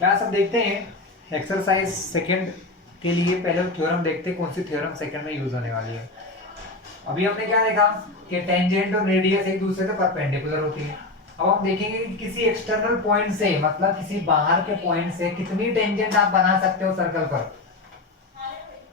Class अब देखते हैं एक्सरसाइज सेकंड के लिए। पहले थ्योरम देखते हैं कौन सी थ्योरम सेकंड में यूज होने वाली है। अभी हमने क्या देखा कि टेंजेंट और रेडियस एक दूसरे से परपेंडिकुलर होती है। अब हम देखेंगे कि किसी एक्सटर्नल पॉइंट से, मतलब किसी बाहर के पॉइंट से कितनी टेंजेंट आप बना सकते हो सर्कल पर।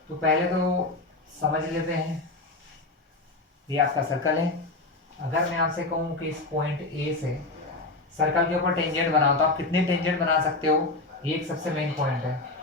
तो पहले तो समझ लेते हैं, ये आपका सर्कल है। अगर मैं आपसे कहूं कि इस पॉइंट ए से सर्कल के ऊपर टेंजेंट बनाओ तो आप कितने टेंजेंट बना सकते हो, ये एक सबसे मेन पॉइंट है।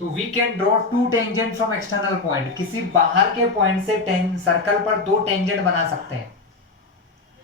तो we can draw two tangent from external point, किसी बाहर के पॉइंट से सर्कल पर दो टेंजेंट बना सकते हैं।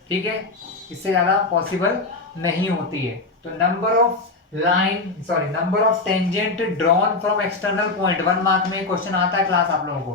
ठीक है, इससे ज्यादा पॉसिबल नहीं होती है। तो number of number of tangent drawn from external point, 1 mark में क्वेश्चन आता है क्लास आप लोगों को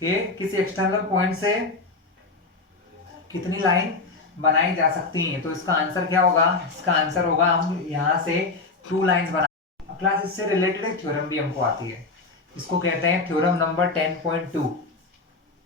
कि किसी एक्सटर्नल पॉइंट से कितनी लाइन बनाई जा सकती हैं। तो इसका आंसर क्या होगा, इसका आंसर होगा हम यहां से 2 लाइंस बना। क्लास इससे रिलेटेड एक थ्योरम भी हमको आती है, इसको कहते हैं थ्योरम नंबर 10.2।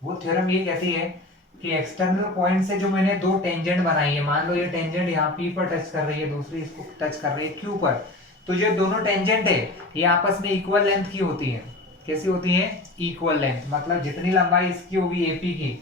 वो थ्योरम ये कहती है कि एक्सटर्नल पॉइंट से जो मैंने दो टेंजेंट बनाई है, मान लो ये टेंजेंट यहाँ पी पर टच कर रही है, दूसरी इसको टच कर रही है क्यू पर, तो जो दोनों टेंजेंट है ये आपस में इक्वल लेंथ की होती है। कैसी होती है, इक्वल लेंथ, मतलब जितनी लंबाई इसकी होगी एपी की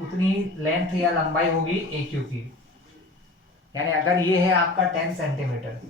उतनी लेंथ या लंबाई होगी ए क्यू की। यानी अगर ये है आपका 10 सेंटीमीटर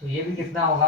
तो ये भी कितना होगा,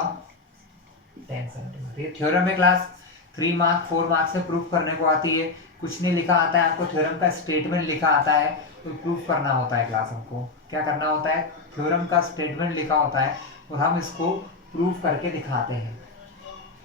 10 सेंटीमीटर। ये थ्योरम है क्लास, 3 मार्क 4 मार्क से प्रूफ करने को आती है। कुछ नहीं लिखा आता है आपको, थ्योरम का स्टेटमेंट लिखा आता है, तो प्रूफ करना होता है क्लास। हमको क्या करना होता है, थ्योरम का स्टेटमेंट लिखा होता है और हम इसको प्रूफ करके दिखाते हैं।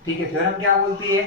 ठीक है, थ्योरम क्या बोलती है,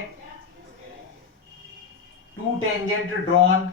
two tangent drawn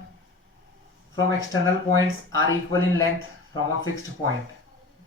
from external points are equal in length from a fixed point,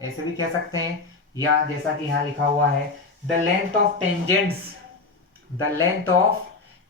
ऐसे भी कह सकते हैं। या जैसा कि यहाँ लिखा हुआ है, the length of tangents, the length of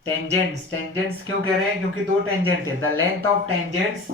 tangents, tangents क्यों कह रहे हैं, क्योंकि दो टेंजेंट है। The length of tangents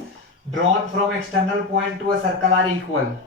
drawn from external point to a circle are equal,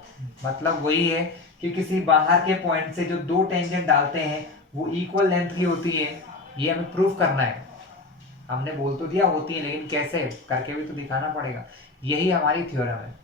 मतलब वही है कि किसी बाहर के पॉइंट से जो दो टेंजेंट डालते हैं वो इक्वल लेंथ की होती है। ये हमें प्रूफ करना है। हमने बोल तो दिया होती है, लेकिन कैसे करके भी तो दिखाना पड़ेगा। यही हमारी थ्योरम है।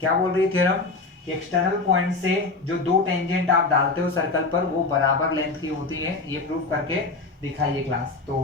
क्या बोल रही है थ्योरम, कि एक्सटर्नल पॉइंट से जो दो टेंजेंट आप डालते हो सर्कल पर वो बराबर लेंथ की होती है। ये प्रूफ करके दिखाइए क्लास। तो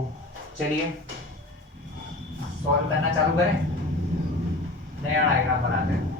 चलिए सॉल्व करना चालू करें, नया डायग्राम बनाते हैं।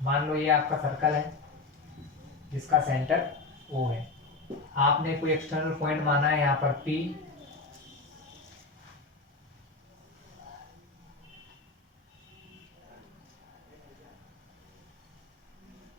मान लो ये आपका सर्कल है जिसका सेंटर O है। आपने कोई एक्सटर्नल पॉइंट माना है यहाँ पर P,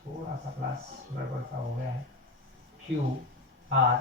थोड़ा सा क्लास गड़बड़ सा हो गया है, Q R,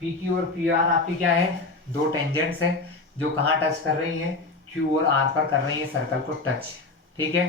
पी क्यू और पी आर आपकी क्या है, दो टेंजेंट्स है जो कहाँ टच कर रही है, Q और R पर कर रही है सर्कल को टच। ठीक है,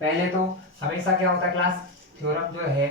पहले तो हमेशा क्या होता है क्लास, थ्योरम जो है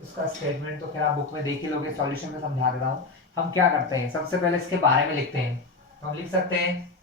उसका स्टेटमेंट तो खैर आप बुक में देख ही लोगे, सॉल्यूशन में समझा दे रहा हूँ। हम क्या करते हैं, सबसे पहले इसके बारे में लिखते हैं। तो हम लिख सकते हैं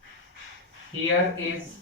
हियर इज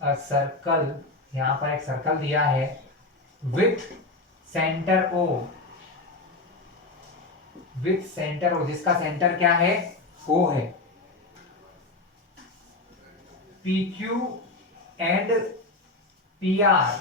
अ सर्कल, यहाँ पर एक सर्कल दिया है with centre O, with centre O, जिसका सेंटर क्या है, O है। PQ and PR,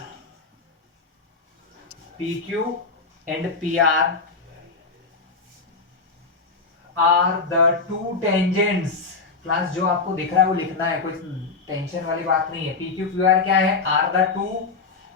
PQ and PR are the two tangents. Class जो आपको दिख रहा है वो लिखना है, कोई टेंशन वाली बात नहीं है। PQ QR क्या है, आर द टू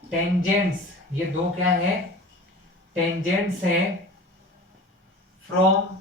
टेंजेंट्स, ये दो क्या है, टेंजेंट्स हैं फ्रॉम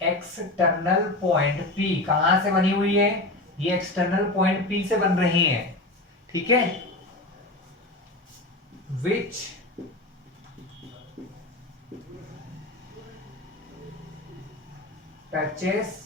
एक्सटर्नल पॉइंट P। कहां से बनी हुई है, ये एक्सटर्नल पॉइंट P से बन रही है। ठीक है, विच touches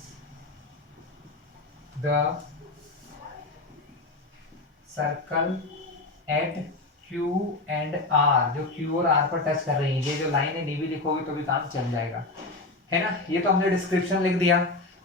the circle eight Q and R, जो Q और R पर टच कर रही है। ये जो लाइन है नीवी लिखोगे तो भी काम चल जाएगा, है ना। ये तो हमने डिस्क्रिप्शन लिख दिया।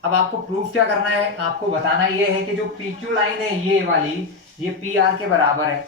अब आपको प्रूफ क्या करना है, आपको बताना ये है कि जो PQ लाइन है ये वाली, ये PR के बराबर है।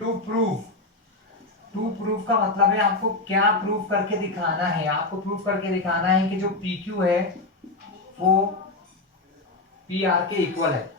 टू प्रूफ, टू प्रूफ का मतलब है आपको क्या प्रूफ करके दिखाना है, आपको प्रूफ करके दिखाना है कि जो PQ है वो पी आर के इक्वल है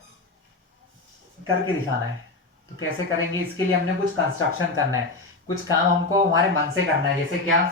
करके दिखाना है। तो कैसे करेंगे, इसके लिए हमने कुछ कंस्ट्रक्शन करना है, कुछ काम हमको हमारे मन से करना है। जैसे क्या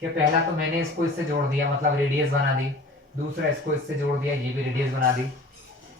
कि पहला तो मैंने इसको इससे जोड़ दिया, मतलब रेडियस बना दी। दूसरा इसको इससे जोड़ दिया, ये भी रेडियस बना दी।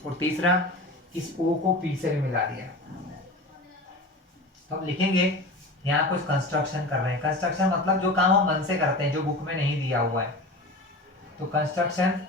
और तीसरा इस ओ को पी से भी मिला दिया। तो हम लिखेंगे यहाँ कुछ कंस्ट्रक्शन कर रहे हैं। कंस्ट्रक्शन मतलब जो काम हम मन से करते हैं, जो बुक में नहीं दिया हुआ है। तो कंस्ट्रक्शन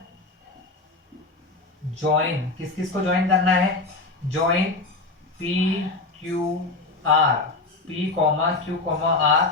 जॉइन, किस किस को ज्वाइन करना है, join P Q R, P comma Q comma R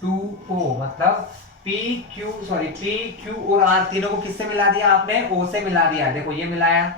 to O, मतलब पी क्यू और आर तीनों को किससे मिला दिया आपने, ओ से मिला दिया। देखो ये मिलाया,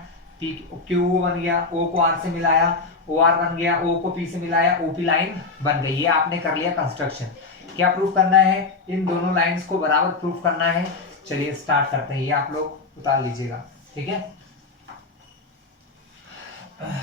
पी क्यू ओ बन गया, ओ को आर से मिलाया, ओ आर बन गया, ओ को पी से मिलाया, ओपी लाइन बन गई। ये आपने कर लिया कंस्ट्रक्शन। क्या प्रूफ करना है, इन दोनों लाइंस को बराबर प्रूफ करना है। चलिए स्टार्ट करते हैं, ये आप लोग उतार लीजिएगा, ठीक है।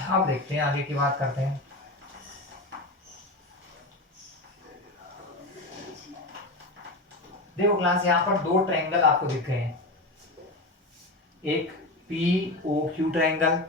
अब देखते हैं, आगे की बात करते हैं। देखो क्लास, यहाँ पर दो ट्रायंगल आपको दिख रहे हैं, एक पी ओ क्यू ट्रायंगल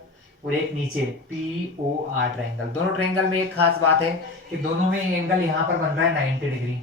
और एक नीचे पी ओ आर ट्रायंगल। दोनों ट्रायंगल में एक खास बात है कि दोनों में एंगल यहाँ पर बन रहा है 90 डिग्री।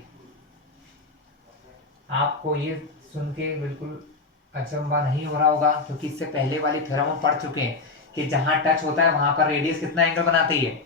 आपको ये सुन के बिल्कुल अचंभा नहीं हो रहा होगा, क्योंकि इससे पहले वाली थ्योरम हम पढ़ चुके हैं कि जहां टच होता है वहां पर रेडियस कितना एंगल बनाती है,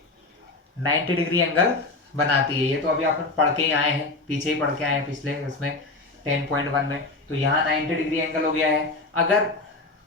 90 डिग्री एंगल बनाती है। ये तो अभी आप पढ़ के ही आए हैं, पीछे ही पढ़ के आए हैं पिछले उसमें 10.1 में। तो यहाँ 90 डिग्री एंगल हो गया है। अगर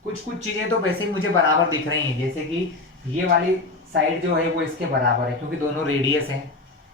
कुछ चीजें तो वैसे ही मुझे बराबर दिख रही हैं, जैसे कि ये वाली साइड जो है वो इसके बराबर है, क्योंकि दोनों रेडियस है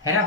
ना।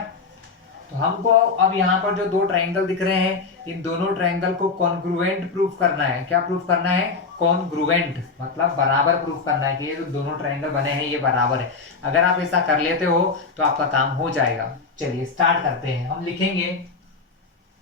तो हमको अब यहाँ पर जो दो ट्रायंगल दिख रहे हैं, इन दोनों ट्रायंगल को कॉन्ग्रुएंट प्रूफ करना है। क्या प्रूफ करना है, कॉन्ग्रुएंट, मतलब बराबर प्रूफ करना है कि ये जो दोनों ट्रायंगल बने हैं ये बराबर है। अगर आप ऐसा कर लेते हो तो आपका काम हो जाएगा। चलिए स्टार्ट करते हैं। हम लिखेंगे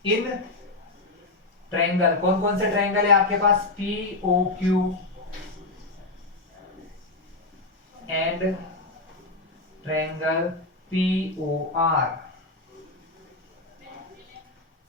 इन ट्रायंगल, कौन कौन से ट्रायंगल है आपके पास, P O Q and triangle P O R.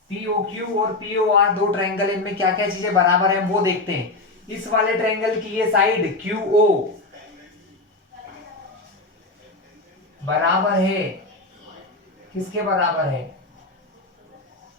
POQ और POR दो ट्रायंगल, इनमें क्या क्या चीजें बराबर है वो देखते हैं। इस वाले ट्रायंगल की ये साइड QO बराबर है, किसके बराबर है,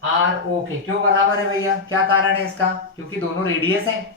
RO के। क्यों बराबर है भैया, क्या कारण है इसका, क्योंकि दोनों रेडियस हैं।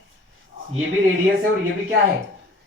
ये भी रेडियस है और ये भी क्या है,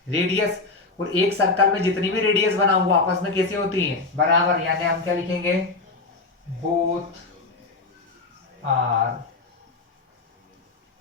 रेडियस। और एक सर्कल में जितनी भी रेडियस बना हुआ आपस में कैसी होती है, बराबर। यानी हम क्या लिखेंगे, बोथ आर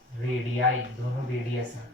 रेडियाई, दोनों रेडियस है।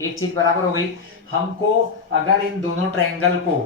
एक चीज बराबर हो गई। हमको अगर इन दोनों ट्रायंगल को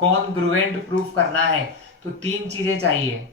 कॉन्ग्रुएंट प्रूफ करना है तो तीन चीजें चाहिए।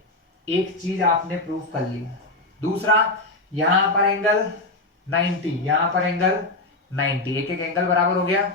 एक चीज आपने प्रूफ कर ली, दूसरा यहां पर एंगल 90, यहां पर एंगल 90, एक एक एंगल बराबर हो गया।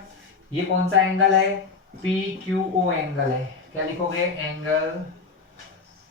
ये कौन सा एंगल है, PQO एंगल है। क्या लिखोगे, एंगल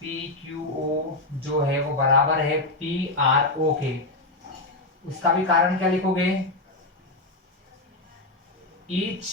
PQO जो है वो बराबर है PRO के। उसका भी कारण क्या लिखोगे, ईच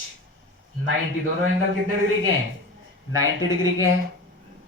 90, दोनों एंगल कितने डिग्री के हैं, 90 डिग्री के हैं।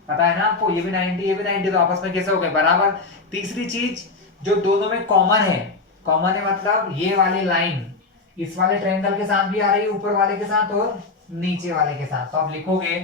पता है ना आपको, ये भी 90 ये भी 90, तो आपस में कैसे हो गए, बराबर। तीसरी चीज जो दोनों में कॉमन है मतलब ये वाली लाइन इस वाले ट्रायंगल के साथ भी आ रही है, ऊपर वाले के साथ और नीचे वाले के साथ। तो आप लिखोगे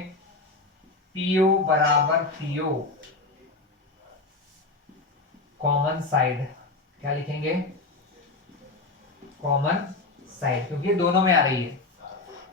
PO बराबर PO कॉमन साइड। क्या लिखेंगे, कॉमन साइड, क्योंकि दोनों में आ रही है।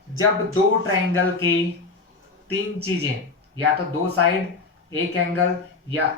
जब दो ट्रायंगल की तीन चीजें, या तो दो साइड एक एंगल, या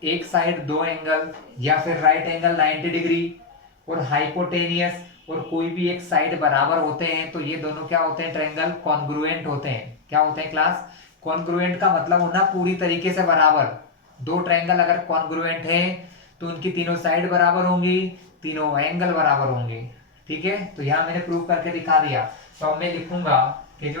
एक साइड दो एंगल, या फिर राइट एंगल 90 डिग्री और हाइपोटेनियस और कोई भी एक साइड बराबर होते हैं, तो ये दोनों क्या होते हैं, ट्रायंगल कॉन्ग्रुएंट होते हैं। क्या होते हैं क्लास, कॉन्ग्रुएंट का मतलब होना पूरी तरीके से बराबर। दो ट्रायंगल अगर कॉन्ग्रुएंट है तो उनकी तीनों साइड बराबर होंगी, तीनों एंगल बराबर होंगे, ठीक है। तो यहां मैंने प्रूव करके दिखा दिया। तो अब मैं लिखूंगा कि जो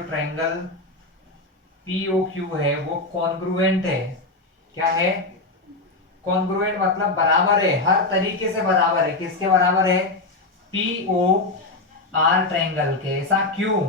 ट्रायंगल POQ है वो कॉन्ग्रुएंट है। क्या है, कॉन्ग्रुएंट मतलब बराबर है, हर तरीके से बराबर है। किसके बराबर है, POR ट्रायंगल के। ऐसा क्यों,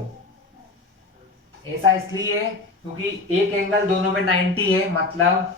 ऐसा इसलिए क्योंकि एक एंगल दोनों में 90 है, मतलब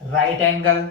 राइट एंगल।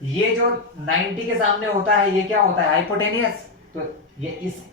ये जो 90 के सामने होता है ये क्या होता है, हाइपोटेनियस। तो ये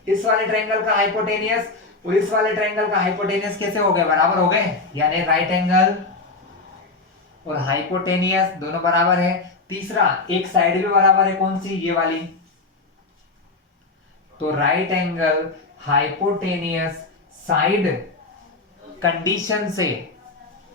इस वाले ट्रायंगल का हाइपोटेनियस और इस वाले ट्रायंगल का हाइपोटेनियस कैसे हो गए, बराबर हो गए, यानी राइट एंगल और हाइपोटेनियस दोनों बराबर है। तीसरा एक साइड भी बराबर है, कौन सी, ये वाली। तो right angle hypotenuse side condition से,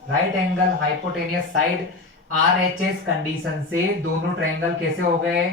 right angle hypotenuse side RHS condition से दोनों ट्रायंगल कैसे हो गए,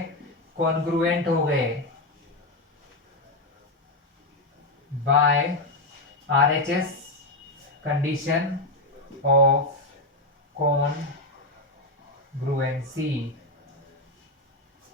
कॉन्ग्रुएंट हो गए by RHS condition of congruency.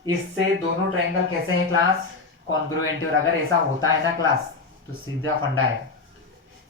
इससे दोनों ट्रायंगल कैसे हैं क्लास, कॉन्ग्रुएंट। और अगर ऐसा होता है ना क्लास तो सीधा फंडा है,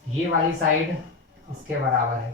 ये वाली साइड इसके बराबर है,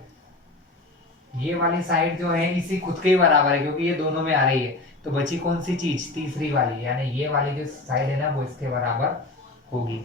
ये वाली साइड जो है इसी खुद के ही बराबर है, क्योंकि ये दोनों में आ रही है। तो बची कौन सी चीज, तीसरी वाली, यानी ये वाली जो साइड है ना वो इसके बराबर होगी।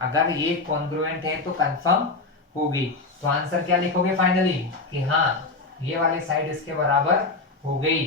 अगर ये कॉन्ग्रुएंट है तो कंफर्म होगी। तो आंसर क्या लिखोगे फाइनली, कि हाँ ये वाली साइड इसके बराबर हो गई।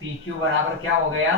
पी क्यू बराबर क्या हो गया,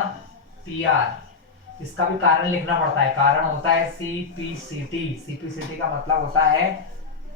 पी आर। इसका भी कारण लिखना पड़ता है, कारण होता है सीपीसीटी। सीपीसीटी का मतलब होता है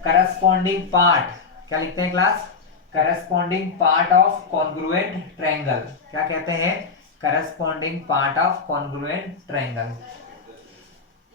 करस्पॉन्डिंग पार्ट, क्या लिखते हैं class, corresponding part of congruent triangle. क्या कहते हैं, corresponding part of congruent triangle.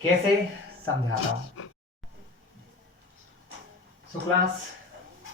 कैसे समझाता हूं। सो क्लास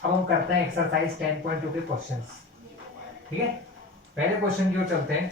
अब हम करते हैं एक्सरसाइज 10.2 के क्वेश्चंस। ठीक है, पहले क्वेश्चन की ओर चलते हैं।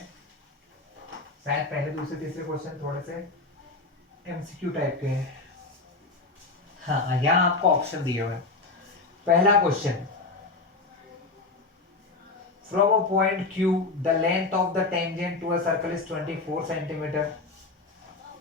शायद पहले दूसरे तीसरे क्वेश्चन थोड़े से एमसीक्यू टाइप के हैं। हाँ, यहाँ आपको ऑप्शन दिए हुए। पहला question, from a point Q the length of the tangent to a circle is 24 centimetre.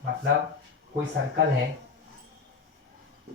मतलब कोई सर्कल है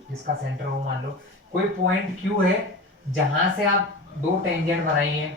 जिसका सेंटर हो, मान लो कोई पॉइंट Q है जहां से आप दो टेंजेंट बनाइए।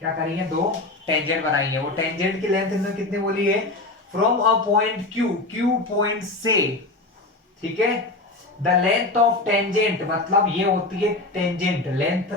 क्या करिए, दो टेंजेंट बनाइए। वो टेंजेंट की लेंथ इन्होंने कितनी बोली है, from a point Q point से, ठीक है। द लेंथ ऑफ टेंजेंट मतलब ये होती है टेंजेंट लेंथ।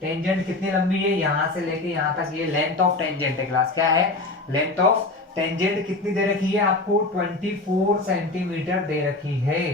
टेंजेंट कितनी लंबी है, यहां से लेके यहां तक, ये लेंथ ऑफ टेंजेंट है क्लास। क्या है, लेंथ ऑफ टेंजेंट कितनी दे रखी है आपको, 24 सेंटीमीटर दे रखी है।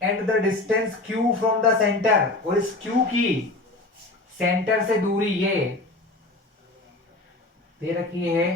And the distance Q from the centre, और इस Q की सेंटर से दूरी ये दे रखी है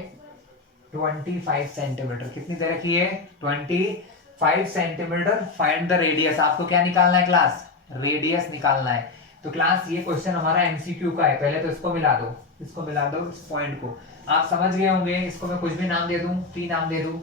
25 सेंटीमीटर। कितनी दे रखी है, 25 सेंटीमीटर। Find the radius. आपको क्या निकालना है क्लास, रेडियस निकालना है। तो क्लास ये क्वेश्चन हमारा एमसीक्यू का है। पहले तो इसको मिला दो, इसको मिला दो, इस पॉइंट को। आप समझ गए होंगे, इसको मैं कुछ भी नाम दे दूं, टी नाम दे दूं,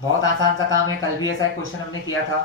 बहुत आसान सा काम है। कल भी ऐसा एक क्वेश्चन हमने किया था,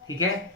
ठीक है।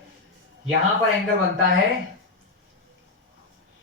यहां पर एंगल बनता है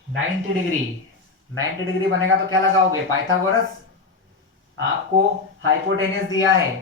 90 डिग्री। 90 डिग्री बनेगा तो क्या लगाओगे, पाइथागोरस। आपको हाइपोटेनस दिया है,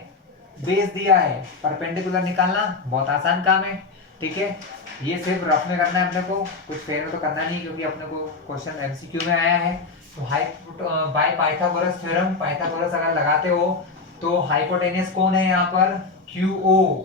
बेस दिया है, परपेंडिकुलर निकालना बहुत आसान काम है, ठीक है। ये सिर्फ रफ में करना है अपने को, कुछ फेर में तो करना नहीं, क्योंकि अपने को क्वेश्चन एमसीक्यू में आया है। तो बाय पाइथागोरस थ्योरम, पाइथागोरस अगर लगाते हो तो हाइपोटेनियस कौन है यहाँ पर, क्यूओ।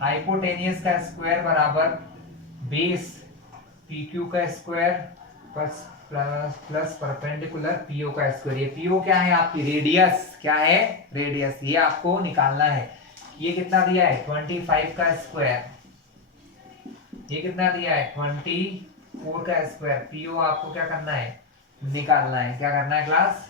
हाइपोटेनियस का स्क्वायर बराबर बेस पीक्यू का square plus plus perpendicular PO का स्क्वायर। ये पीओ क्या है, आपकी रेडियस। क्या है, रेडियस। ये आपको निकालना है। ये कितना दिया है, 25 का स्क्वायर। ये कितना दिया है, 24 का स्क्वायर। पीओ आपको क्या करना है, निकालना है। क्या करना है क्लास,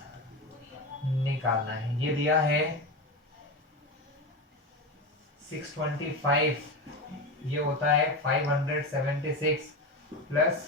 निकालना है। ये दिया है 625, ये होता है 576 प्लस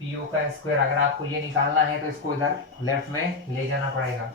पीओ का स्क्वायर। अगर आपको ये निकालना है तो इसको इधर लेफ्ट में ले जाना पड़ेगा।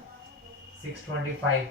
625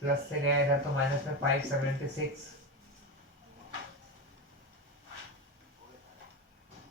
प्लस से गया इधर तो माइनस में 576,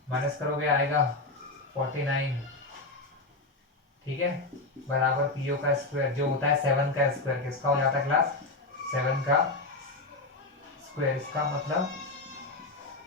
माइनस करोगे आएगा 49, ठीक है, बराबर पीओ का स्क्वायर जो होता है 7 का स्क्वायर। किसका हो जाता है क्लास, 7 का स्क्वायर। इसका मतलब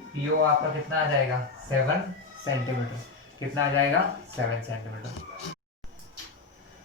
पीओ आपका कितना आ जाएगा, 7 सेंटीमीटर। कितना आ जाएगा, 7 सेंटीमीटर।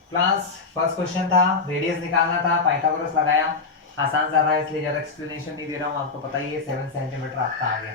क्लास फर्स्ट क्वेश्चन था, रेडियस निकालना था, पाइथागोरस लगाया, आसान सा था इसलिए ज्यादा एक्सप्लेनेशन नहीं दे रहा हूँ, आपको पता ही है 7 सेंटीमीटर आपका आ गया।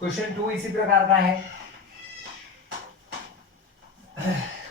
क्वेश्चन 2 इसी प्रकार का है।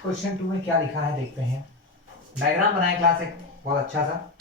क्वेश्चन 2 में क्या लिखा है देखते हैं। डायग्राम बनाए क्लास, एक बहुत अच्छा सा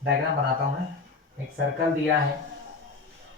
डायग्राम बनाता हूं मैं। एक सर्कल दिया है,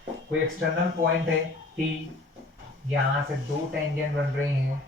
कोई एक्सटर्नल पॉइंट है P, यहां से दो टेंजेंट बन रही हैं,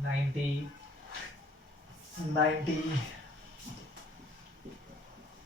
नाइन्टी 90,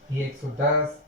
ये 110।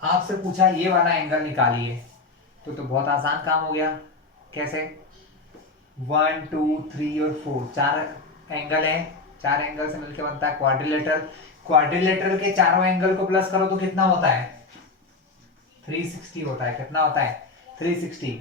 आपसे पूछा ये वाला एंगल निकालिए, तो बहुत आसान काम हो गया। कैसे? 1 2 3 और 4, चार एंगल है, चार एंगल से मिलकर बनता है क्वाड्रिलेटरल। क्वाड्रिलेटरल के चारों एंगल को प्लस करो तो कितना होता है? 360 होता है। कितना होता है? 360।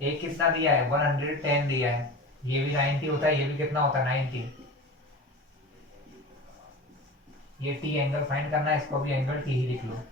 एक कितना दिया है? 110 दिया है। ये भी 90 होता है, ये भी कितना होता है? 90। ये टी एंगल फाइंड करना है, इसको भी एंगल टी ही लिख लो।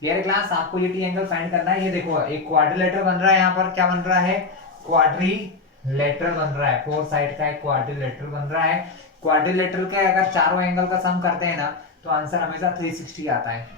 Clear class? आपको ये टी एंगल फाइंड करना है। ये देखो एक क्वाड्रिलेटरल बन रहा है, यहाँ पर क्या बन रहा है? क्वाड्रिलेटरल बन रहा है, फोर साइड का एक क्वाड्रिलेटरल बन रहा है। क्वाड्रिलेटरल के अगर चारों एंगल का सम करते हैं ना, तो आंसर हमेशा 360 आता है।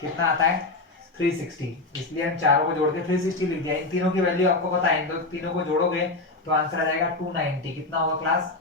कितना आता है? 360। इसलिए हम चारों को जोड़ के 360 लिख दिया। इन तीनों की वैल्यू आपको पता है, इन दो तीनों को जोड़ोगे तो आंसर आ जाएगा 290। कितना होगा क्लास?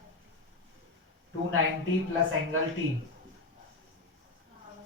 290 प्लस एंगल टी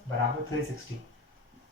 बराबर 360।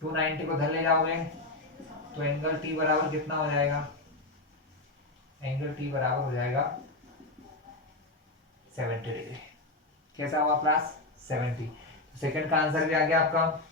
290 को धर ले जाओगे तो एंगल टी बराबर कितना हो जाएगा? एंगल टी बराबर हो जाएगा 70 डिग्री। कैसा होगा क्लास? 70। सेकंड का आंसर भी आ गया आपका।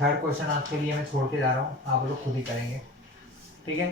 थर्ड क्वेश्चन आपके लिए मैं छोड़ के जा रहा हूं, आप लोग खुद ही करेंगे, ठीक है?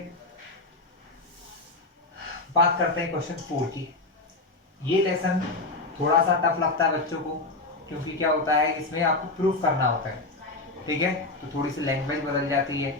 बात करते हैं क्वेश्चन 4 की। ये लेसन थोड़ा सा टफ लगता है बच्चों को, क्योंकि क्या होता है इसमें आपको प्रूफ करना होता है, ठीक है? तो थोड़ी सी लैंग्वेज बदल जाती है,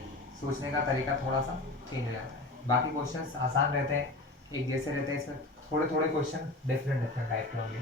सोचने का तरीका थोड़ा सा चेंज हो जाता है। बाकी क्वेश्चंस आसान रहते हैं, एक जैसे रहते हैं, इसमें थोड़े थोड़े क्वेश्चन डिफरेंट डिफरेंट टाइप के होंगे।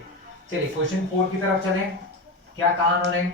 चलिए क्वेश्चन 4 की तरफ चलें। क्या कहा उन्होंने?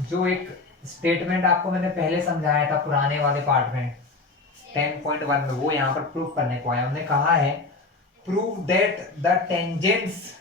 जो एक स्टेटमेंट आपको मैंने पहले समझाया था पुराने वाले पार्ट में 10.1 में, वो यहाँ पर प्रूफ करने को आया। उन्होंने कहा है prove that the tangents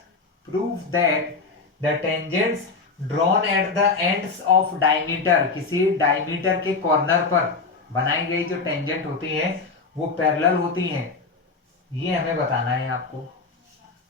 drawn at the ends of diameter, किसी डायमीटर के कॉर्नर पर बनाई गई जो टेंजेंट होती है वो पैरेलल होती हैं। ये हमें बताना है आपको।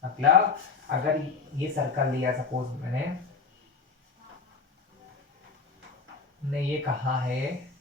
मतलब अगर ये सर्कल लिया, सपोज मैंने ये कहा है,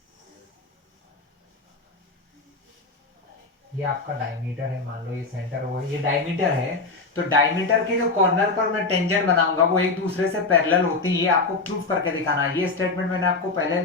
ये आपका डायमीटर है, मान लो ये सेंटर हो, ये डायमीटर है, तो डायमीटर के जो कॉर्नर पर मैं टेंजेंट बनाऊंगा वो एक दूसरे से पैरेलल होती है। ये आपको प्रूफ करके दिखाना है। ये स्टेटमेंट मैंने आपको पहले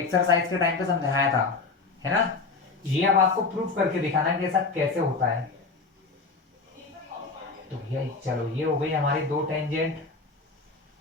एक्सरसाइज के टाइम पे समझाया था, है ना? ये अब आपको प्रूफ करके दिखाना है कि ऐसा कैसे होता है। तो भैया चलो, ये हो गई हमारी दो tangent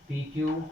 P Q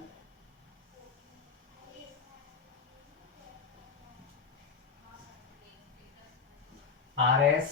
R S.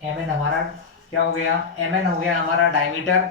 M N हमारा क्या हो गया? एम एन हो गया हमारा डायमीटर,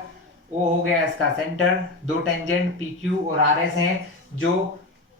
ओ हो गया इसका सेंटर। दो टेंजेंट पी क्यू और आर एस हैं जो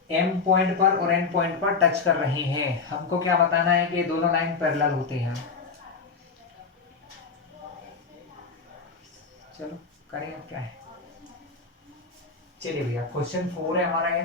एम पॉइंट पर और एन पॉइंट पर टच कर रही हैं। हमको क्या बताना है कि दोनों लाइन पैरेलल होते हैं। चलो करें, अब क्या है। चलिए भैया क्वेश्चन 4 है हमारा ये।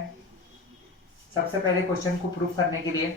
सबसे पहले क्वेश्चन को प्रूफ करने के लिए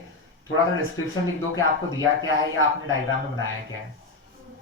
थोड़ा सा डिस्क्रिप्शन लिख दो कि आपको दिया क्या है या आपने डायग्राम में बनाया क्या है।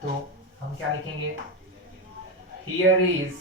तो हम क्या लिखेंगे? हियर इज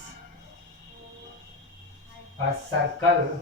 अ सर्कल,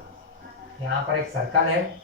यहां पर एक सर्कल है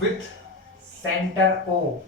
विथ सेंटर ओ,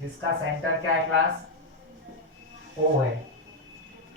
जिसका सेंटर क्या है क्लास? ओ है।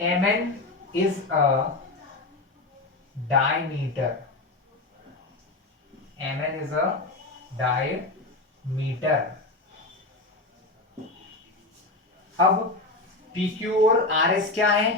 M N is a diameter, M N is a diameter. अब पी क्यू और आर एस क्या है?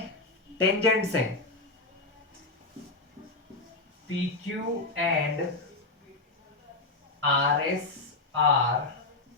टेंजेंट्स है। P Q and R S are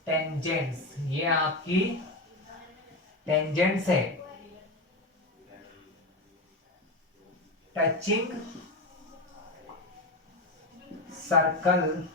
tangents, ये आपकी टेंजेंट्स है touching circle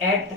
at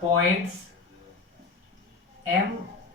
points M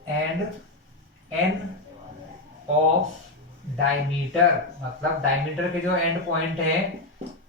and N of diameter मतलब diameter के जो एंड पॉइंट है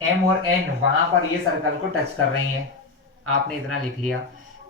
एम और एन, वहां पर ये सर्कल को टच कर रही है। आपने इतना लिख लिया।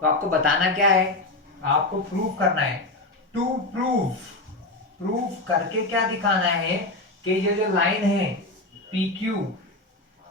तो आपको बताना क्या है, आपको प्रूव करना है। टू प्रूव, प्रूव करके क्या दिखाना है कि ये जो लाइन है पी क्यू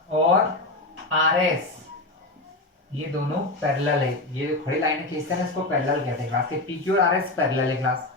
और आर एस, ये दोनों पैरेलल है। ये जो खड़ी लाइन खींचते हैं इसको पैरेलल कहते हैं क्लास के, पी क्यू और आर एस पैरेलल है क्लास।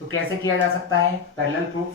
तो कैसे किया जा सकता है पैरेलल प्रूफ,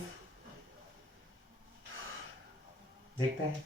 देखते हैं।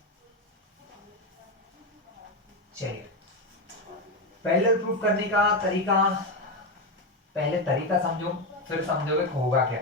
चलिए, पैरेलल प्रूफ करने का तरीका, पहले तरीका समझो फिर समझोगे होगा क्या।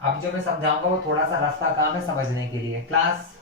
अब जो मैं समझाऊंगा वो थोड़ा सा रास्ता काम है समझने के लिए। क्लास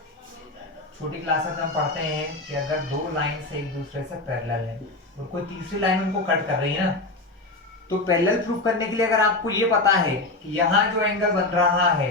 छोटी क्लासेस में हम पढ़ते हैं कि अगर दो लाइन से एक दूसरे से पैरेलल है और कोई तीसरी लाइन उनको कट कर रही है ना, तो पैरेलल प्रूफ करने के लिए अगर आपको ये पता है कि यहाँ जो एंगल बन रहा है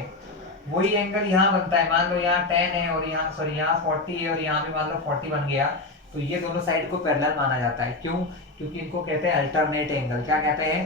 वही एंगल यहाँ बनता है, मान लो यहाँ 10 है और यहाँ सॉरी यहाँ 40 है और यहाँ भी मान लो 40 बन गया, तो ये दोनों साइड को पैरेलल माना जाता है। क्यों? क्योंकि इनको कहते हैं अल्टरनेट एंगल। क्या कहते हैं?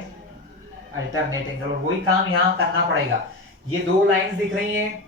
Alternate angle. और वही काम यहाँ करना पड़ेगा। ये दो लाइंस दिख रही हैं,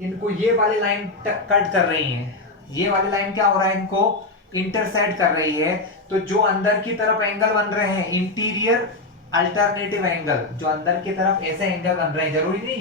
इनको ये वाली लाइन कट कर रही है, ये वाली लाइन क्या हो रहा है इनको इंटरसेक्ट कर रही है। तो जो अंदर की तरफ एंगल बन रहे हैं इंटीरियर अल्टरनेटिव एंगल, जो अंदर की तरफ ऐसे एंगल बन रहे हैं, जरूरी नहीं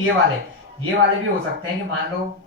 ये वाले भी हो सकते हैं कि मान लो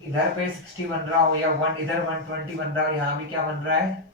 इधर पे 60 बन रहा हो या इधर 120 बन रहा हो, यहाँ भी क्या बन रहा है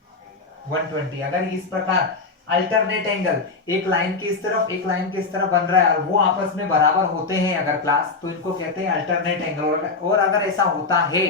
120। अगर इस प्रकार अल्टरनेट एंगल एक लाइन की इस तरफ एक लाइन की इस तरफ बन रहा है और वो आपस में बराबर होते हैं अगर क्लास, तो इनको कहते हैं अल्टरनेट एंगल। और अगर ऐसा होता है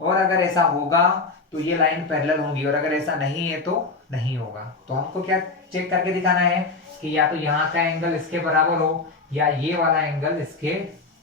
और अगर ऐसा होगा तो ये लाइन पैरेलल होंगी, और अगर ऐसा नहीं है तो नहीं होगा। तो हमको क्या चेक करके दिखाना है कि या तो यहाँ का एंगल इसके बराबर हो या ये वाला एंगल इसके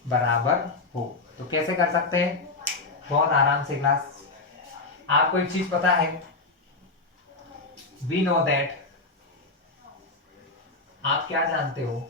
बराबर हो। तो कैसे कर सकते हैं? बहुत आराम से क्लास। आपको एक चीज पता है, वी नो दैट, आप क्या जानते हो?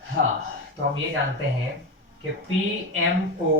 हाँ, तो हम ये जानते हैं कि P M O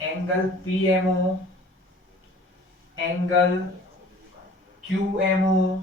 angle P M O angle Q M O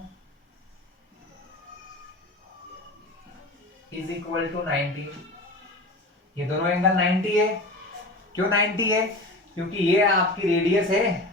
is equal to 90। ये दोनों एंगल 90 है। क्यों 90 है? क्योंकि ये आपकी रेडियस है,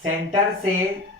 सेंटर से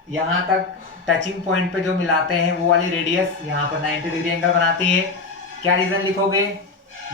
यहां तक टचिंग पॉइंट पे जो मिलाते हैं वो वाली रेडियस यहाँ पर 90 डिग्री एंगल बनाती है। क्या रीजन लिखोगे?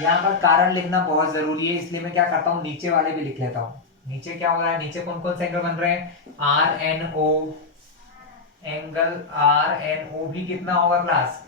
यहाँ पर कारण लिखना बहुत जरूरी है, इसलिए मैं क्या करता हूँ नीचे वाले भी लिख लेता हूँ। नीचे क्या हो रहा है, नीचे कौन कौन से एंगल बन रहे हैं? R N O, angle R N O भी कितना होगा class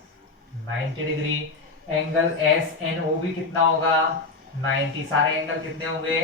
90 degree. Angle S N O भी कितना होगा 90। सारे एंगल कितने होंगे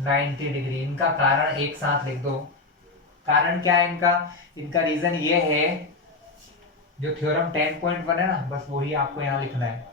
90 डिग्री। इनका कारण एक साथ लिख दो। कारण क्या है इनका? इनका रीजन ये है, जो थ्योरम 10.1 है ना, बस वही आपको यहाँ लिखना है।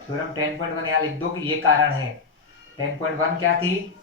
थ्योरम 10.1 यहाँ लिख दो कि ये कारण है। 10.1 क्या थी?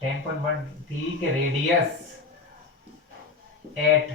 थी कि radius at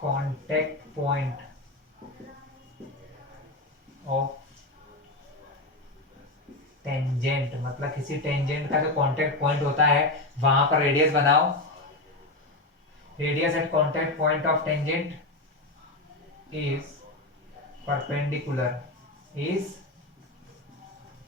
contact point of tangent, मतलब किसी टेंजेंट का जो कांटेक्ट पॉइंट होता है वहां पर रेडियस बनाओ। Radius at contact point of tangent is perpendicular, is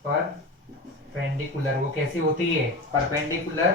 perpendicular. वो कैसी होती है? Perpendicular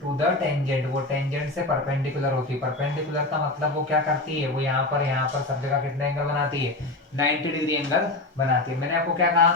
to the tangent. वो टेंजेंट से परपेंडिकुलर होती है। परपेंडिकुलर का मतलब वो क्या करती है, वो यहाँ पर सब जगह कितने एंगल बनाती है 90 डिग्री एंगल बनाती है। मैंने आपको क्या कहा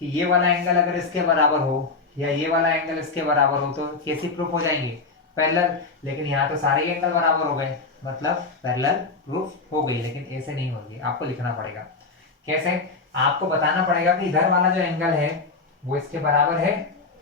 कि ये वाला एंगल अगर इसके बराबर हो या ये वाला एंगल इसके बराबर हो तो कैसी प्रूफ हो जाएंगे? पैरेलल। लेकिन यहाँ तो सारे एंगल बराबर हो गए, मतलब पैरेलल प्रूफ हो गई। लेकिन ऐसे नहीं होगी, आपको लिखना पड़ेगा। कैसे? आपको बताना पड़ेगा कि इधर वाला जो एंगल है वो इसके बराबर है।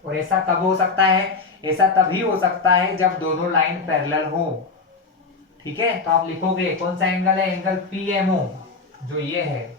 और ऐसा कब हो सकता है? ऐसा तभी हो सकता है जब दोनों लाइन पैरेलल हो। ठीक है, तो आप लिखोगे कौन सा एंगल है? एंगल पीएमओ, जो ये है,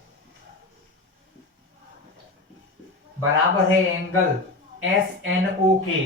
बराबर है एंगल एस एन ओ के,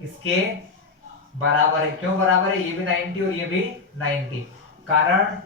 इसके बराबर है। क्यों बराबर है? ये भी 90 और ये भी 90। कारण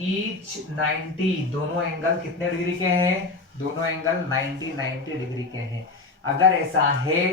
ईच 90, दोनों एंगल कितने डिग्री के हैं? दोनों एंगल 90 डिग्री के हैं। अगर ऐसा है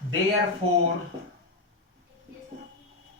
देयरफॉर,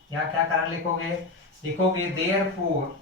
यहाँ क्या कारण लिखोगे, लिखोगे therefore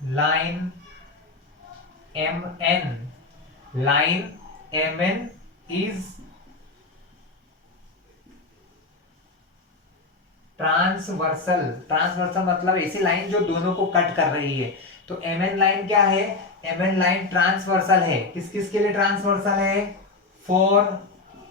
line M N is transversal. Transversal मतलब ऐसी लाइन जो दोनों को कट कर रही है। तो एम एन लाइन क्या है, एम एन लाइन ट्रांसवर्सल है। किस किस के लिए ट्रांसवर्सल है, for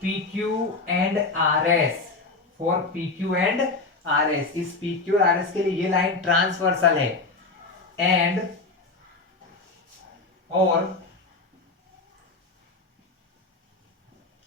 P Q and R S, for P Q and R S. इस पी क्यू आर एस के लिए ये लाइन ट्रांसवर्सल है। एंड और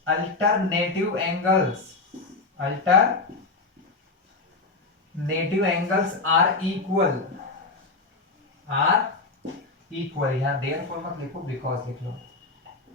अल्टरनेटिव एंगल्स आर इक्वल, यहां देयरफॉर मत लिखो, बिकॉज लिख लो।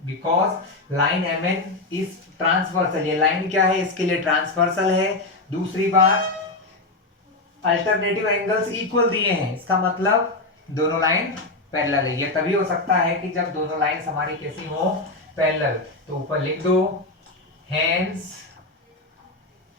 Because line M N is transversal, ये लाइन क्या है, इसके लिए ट्रांसवर्सल है। दूसरी बात, अल्टरनेटिव एंगल्स इक्वल दिए हैं, इसका मतलब दोनों लाइन पैरेलल है। ये तभी हो सकता है कि जब दोनों लाइंस हमारी कैसी हो, पैरेलल। तो ऊपर लिख दो hence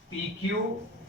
PQ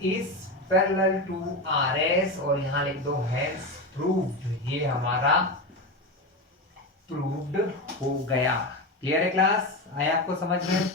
is parallel to RS, और यहां लिख दो हेंस प्रूव्ड। ये हमारा प्रूव्ड हो गया। क्लियर है क्लास, आया आपको समझ में?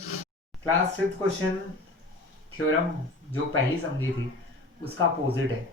क्लास 5th क्वेश्चन, थ्योरम जो पहली समझी थी उसका अपोजिट है।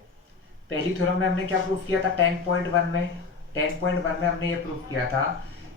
पहली थ्योरम में हमने क्या प्रूफ किया था 10.1 में, 10.1 में हमने ये प्रूफ किया था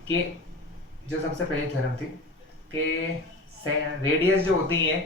कि जो सबसे पहली थ्योरम थी कि रेडियस जो होती है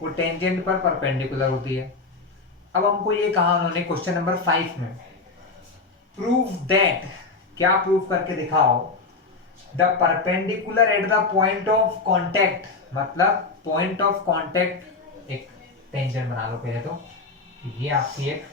वो टेंजेंट पर परपेंडिकुलर होती है। अब हमको ये कहा उन्होंने क्वेश्चन नंबर 5 में, प्रूव दैट, क्या प्रूफ करके दिखाओ, the perpendicular eight the point of contact, मतलब पॉइंट ऑफ कॉन्टेक्ट, एक टेंजेंट बना लो पहले तो, ये आपकी एक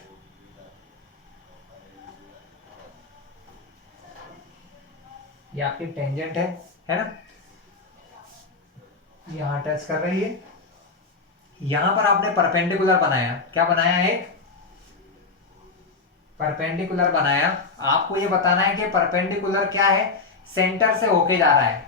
ये आपकी टेंजेंट है ना, यहां टच कर रही है। यहां पर आपने परपेंडिकुलर बनाया, क्या बनाया, एक परपेंडिकुलर बनाया। आपको ये बताना है कि परपेंडिकुलर क्या है, सेंटर से होके जा रहा है।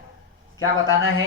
क्या बताना है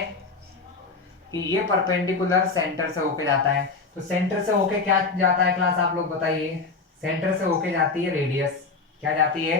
कि ये परपेंडिकुलर सेंटर से होके जाता है। तो सेंटर से होके क्या जाता है क्लास, आप लोग बताइए। सेंटर से होके जाती है रेडियस, क्या जाती है,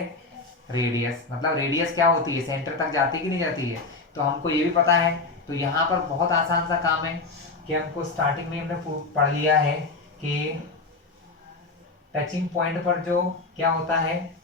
रेडियस। मतलब रेडियस क्या होती है, सेंटर तक जाती कि नहीं जाती है, तो हमको ये भी पता है। तो यहाँ पर बहुत आसान सा काम है कि हमको स्टार्टिंग में हमने पढ़ लिया है कि टचिंग पॉइंट पर जो क्या होता है,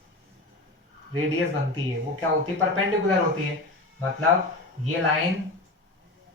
रेडियस बनती है, वो क्या होती है, परपेंडिकुलर होती है। मतलब ये लाइन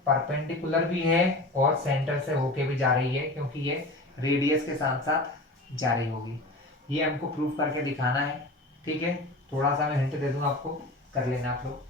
परपेंडिकुलर भी है और सेंटर से होके भी जा रही है, क्योंकि ये रेडियस के साथ साथ जा रही होगी। ये हमको प्रूफ करके दिखाना है, ठीक है। थोड़ा सा मैं हिंट दे दूं आपको, कर लेना आप लोग।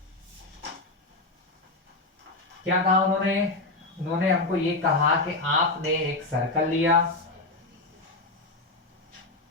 क्या कहा उन्होंने, उन्होंने हमको ये कहा कि आपने एक सर्कल लिया,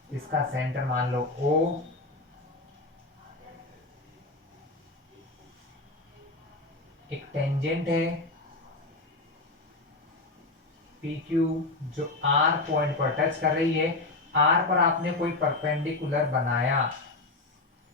इसका सेंटर मान लो O, एक टेंजेंट है PQ जो R पॉइंट पर टच कर रही है। R पर आपने कोई परपेंडिकुलर बनाया,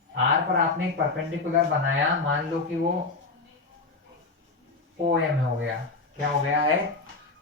R पर आपने एक परपेंडिकुलर बनाया, मान लो कि वो OM हो गया। क्या हो गया है,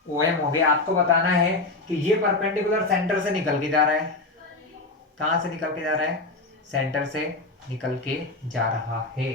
OM हो गया। आपको बताना है कि ये परपेंडिकुलर सेंटर से निकल के जा रहा है। कहां से निकल के जा रहा है, सेंटर से निकल के जा रहा है,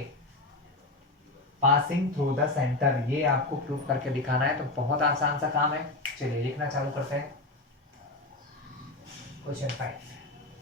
पासिंग थ्रू द सेंटर। ये आपको प्रूफ करके दिखाना है। तो बहुत आसान सा काम है, चलिए लिखना चालू करते हैं। क्वेश्चन 5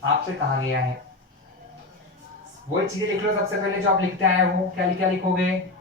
आपसे कहा गया है, वही चीजें लिख लो सबसे पहले जो आप लिखते आए हो। क्या लिखोगे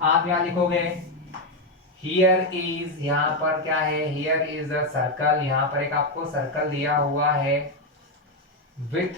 आप, यहाँ लिखोगे हियर इज, यहाँ पर क्या है, हियर इज अ सर्कल। यहाँ पर एक आपको सर्कल दिया हुआ है विथ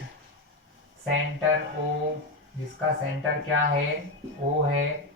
सेंटर O, जिसका सेंटर क्या है, O है।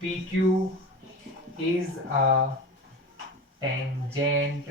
PQ is a tangent,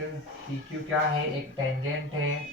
PQ क्या है, एक टेंजेंट है।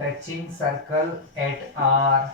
Touching circle eight R,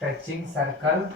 touching circle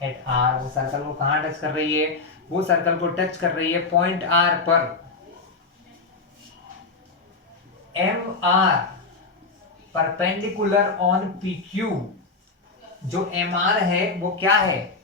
eight R, वो सर्कल को कहां टच कर रही है, वो सर्कल को टच कर रही है पॉइंट R पर। MR परपेंडिकुलर ऑन PQ, जो एम आर है वो क्या है,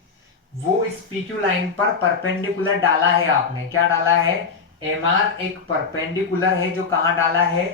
वो इस पी क्यू लाइन पर परपेंडिकुलर डाला है आपने। क्या डाला है, एम आर एक परपेंडिकुलर है जो कहां डाला है,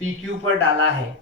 पी क्यू पर डाला है।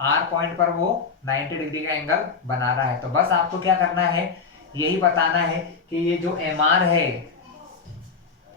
आर पॉइंट पर वो 90 डिग्री का एंगल बना रहा है। तो बस आपको क्या करना है, यही बताना है कि ये जो एम आर है,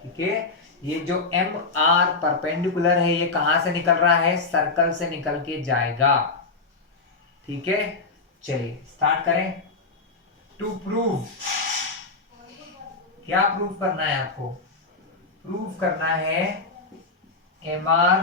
ठीक है, ये जो एम आर परपेंडिकुलर है ये कहां से निकल रहा है, सर्कल से निकल के जाएगा। ठीक है, चलिए स्टार्ट करें। टू प्रूव, क्या प्रूव करना है आपको, प्रूव करना है M R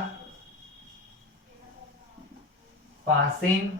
passing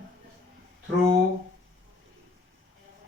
through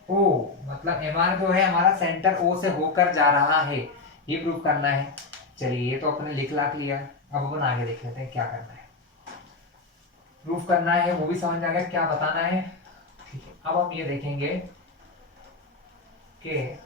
O, मतलब एम आर जो है हमारा सेंटर ओ से होकर जा रहा है, ये प्रूव करना है। चलिए ये तो अपने लिख लाख लिया, अब अपन आगे देख लेते हैं क्या करना है। प्रूफ करना है वो भी समझ आ गया, क्या बताना है। ठीक है, अब हम ये देखेंगे कि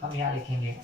हम यहां लिखेंगे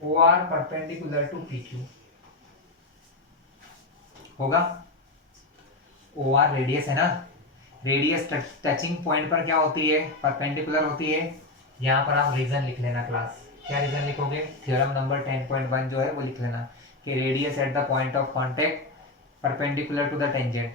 O R perpendicular to P Q होगा। ओ आर रेडियस है ना, रेडियस टचिंग पॉइंट पर क्या होती है, परपेंडिकुलर होती है। यहाँ पर आप रीजन लिख लेना क्लास, क्या रीजन लिखोगे, थ्योरम नंबर 10.1 जो है वो लिख लेना कि radius at the point of contact perpendicular to the tangent.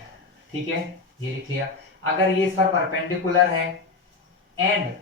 ठीक है, ये लिख लिया। अगर ये इस पर परपेंडिकुलर है एंड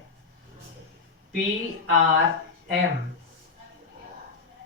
पी आर एम,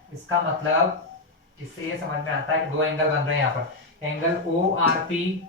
इसका मतलब इससे ये समझ में आता है कि दो एंगल बन रहे हैं यहाँ पर, angle O R P,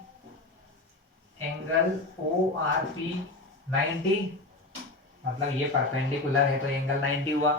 angle O R P 90, मतलब ये परपेंडिकुलर है तो एंगल 90 हुआ।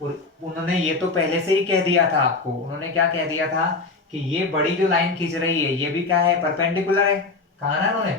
और उन्होंने ये तो पहले से ही कह दिया था आपको, उन्होंने क्या कह दिया था कि ये बड़ी जो लाइन खींच रही है ये भी क्या है, परपेंडिकुलर है। कहा ना उन्होंने,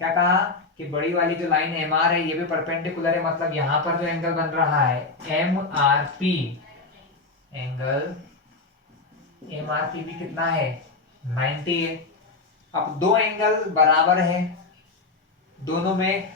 क्या कहा कि बड़ी वाली जो लाइन एम आर है ये भी परपेंडिकुलर है, मतलब यहां पर जो एंगल बन रहा है M R P, angle M R P भी कितना है, 90 है। अब दो एंगल बराबर है, दोनों में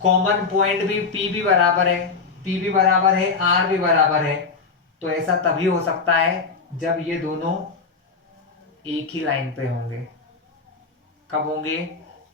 कॉमन पॉइंट भी पी भी बराबर है, पी भी बराबर है, आर भी बराबर है। तो ऐसा तभी हो सकता है जब ये दोनों एक ही लाइन पे होंगे। कब होंगे,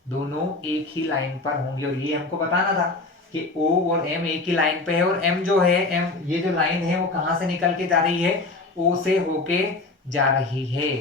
दोनों एक ही लाइन पर होंगे। और ये हमको बताना था कि O और M एक ही लाइन पे है, और M जो है, M ये जो लाइन है वो कहां से निकल के जा रही है, O से होके जा रही है।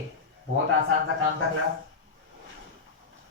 बहुत आसान सा काम था क्लास,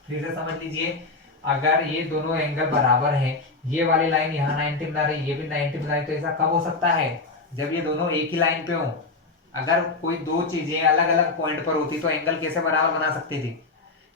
फिर से समझ लीजिए। अगर ये दोनों एंगल बराबर हैं, ये वाली लाइन यहाँ 90 बना रही, ये भी 90 बना रही, तो ऐसा कब हो सकता है, जब ये दोनों एक ही लाइन पे हो। अगर कोई दो चीजें अलग अलग पॉइंट पर होती तो एंगल कैसे बराबर बना सकती थी,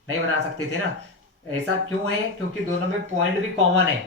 नहीं बना सकती थी ना। ऐसा क्यों है, क्योंकि दोनों में पॉइंट भी कॉमन है,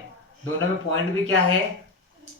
दोनों में पॉइंट भी क्या है,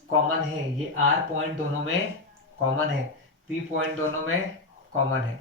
कॉमन है। ये आर पॉइंट दोनों में कॉमन है, पी पॉइंट दोनों में कॉमन है।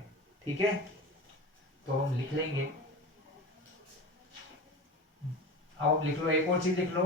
ठीक है, तो हम लिख लेंगे। अब लिख लो, एक और चीज लिख लो,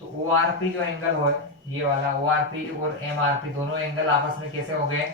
तो ओ आर पी जो एंगल हो, ये वाला ओ आर पी और एम आर पी दोनों एंगल आपस में कैसे हो गए,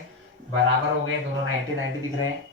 बराबर हो गए, दोनों 90-90 दिख रहे हैं।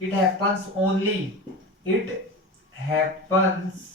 It happens only, it happens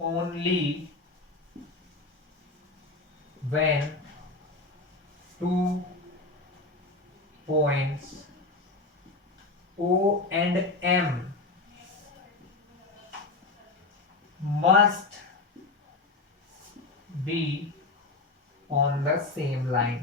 only when two points O and M must be on the same line।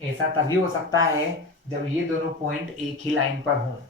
ऐसा तभी हो सकता है जब ये दोनों पॉइंट एक ही लाइन पर हो।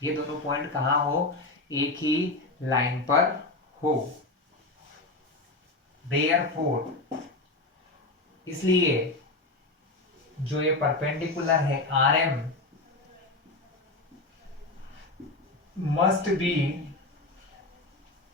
ये दोनों पॉइंट कहाँ हो, एक ही लाइन पर हो। Therefore, इसलिए जो ये परपेंडिकुलर है R M must be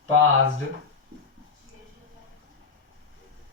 passed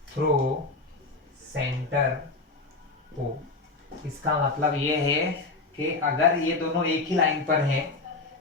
through centre O. इसका मतलब ये है कि अगर ये दोनों एक ही लाइन पर हैं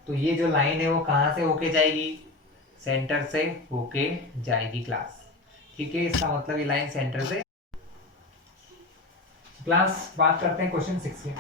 तो ये जो लाइन है वो कहां से होके जाएगी, सेंटर से होके जाएगी क्लास। ठीक है, इसका मतलब ये लाइन सेंटर से। क्लास बात करते हैं क्वेश्चन 6 के।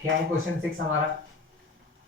क्या है क्वेश्चन 6 हमारा,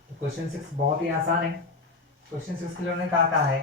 तो क्वेश्चन 6 बहुत ही आसान है। क्वेश्चन 6 के लिए उन्होंने कहा है,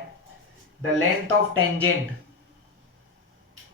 the length of tangent,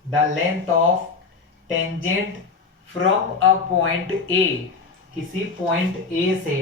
the length of tangent from a point A, किसी पॉइंट ए से,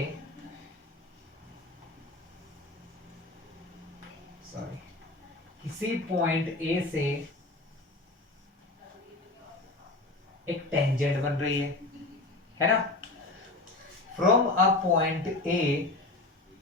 सॉरी, किसी पॉइंट ए से एक टेंजेंट बन रही है ना। From a point A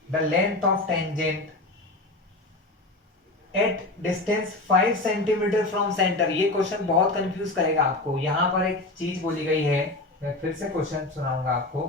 the length of tangent at distance 5 centimetre from centre. ये क्वेश्चन बहुत कंफ्यूज करेगा आपको। यहां पर एक चीज बोली गई है, मैं फिर से क्वेश्चन सुनाऊंगा आपको।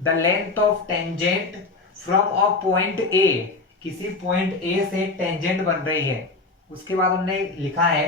The length of tangent from a point A, किसी पॉइंट ए से टेंजेंट बन रही है, उसके बाद हमने लिखा है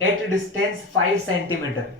एट डिस्टेंस 5 सेंटीमीटर।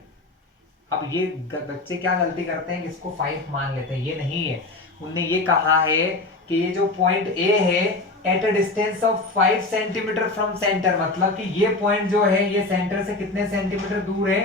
अब ये बच्चे क्या गलती करते हैं, इसको 5 मान लेते हैं, ये नहीं है। उनने ये कहा है कि ये जो पॉइंट ए है at a distance of 5 centimetre from centre, मतलब कि ये पॉइंट जो है ये सेंटर से कितने सेंटीमीटर दूर है,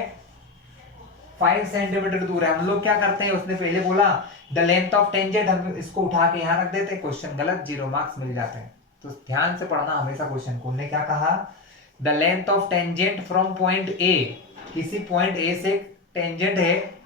5 सेंटीमीटर दूर है। हम लोग क्या करते हैं, उसने पहले बोला द लेंथ ऑफ टेंजेंट, हम इसको उठा के यहां रख देते हैं, क्वेश्चन गलत, 0 मार्क्स मिल जाते हैं। तो ध्यान से पढ़ना हमेशा क्वेश्चन को। उन्होंने क्या कहा, the length of tangent from point A, किसी पॉइंट ए से टेंजेंट है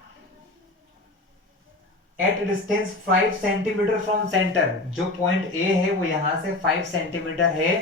at distance 5 centimetre from centre, जो पॉइंट ए है वो यहां से 5 सेंटीमीटर है,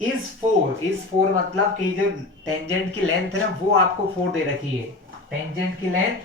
इज 4 मतलब कि जो टेंजेंट की लेंथ है ना वो आपको 4 दे रखी है, टेंजेंट की लेंथ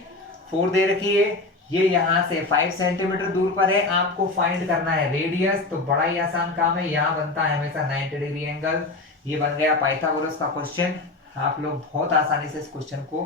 4 दे रखी है, ये यहां से 5 सेंटीमीटर दूर पर है, आपको फाइंड करना है रेडियस। तो बड़ा ही आसान काम है, यहां बनता है हमेशा 90 डिग्री एंगल। ये बन गया पाइथागोरस का क्वेश्चन। आप लोग बहुत आसानी से इस क्वेश्चन को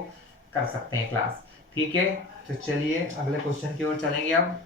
कर सकते हैं क्लास। ठीक है, तो चलिए अगले क्वेश्चन की ओर चलेंगे अब।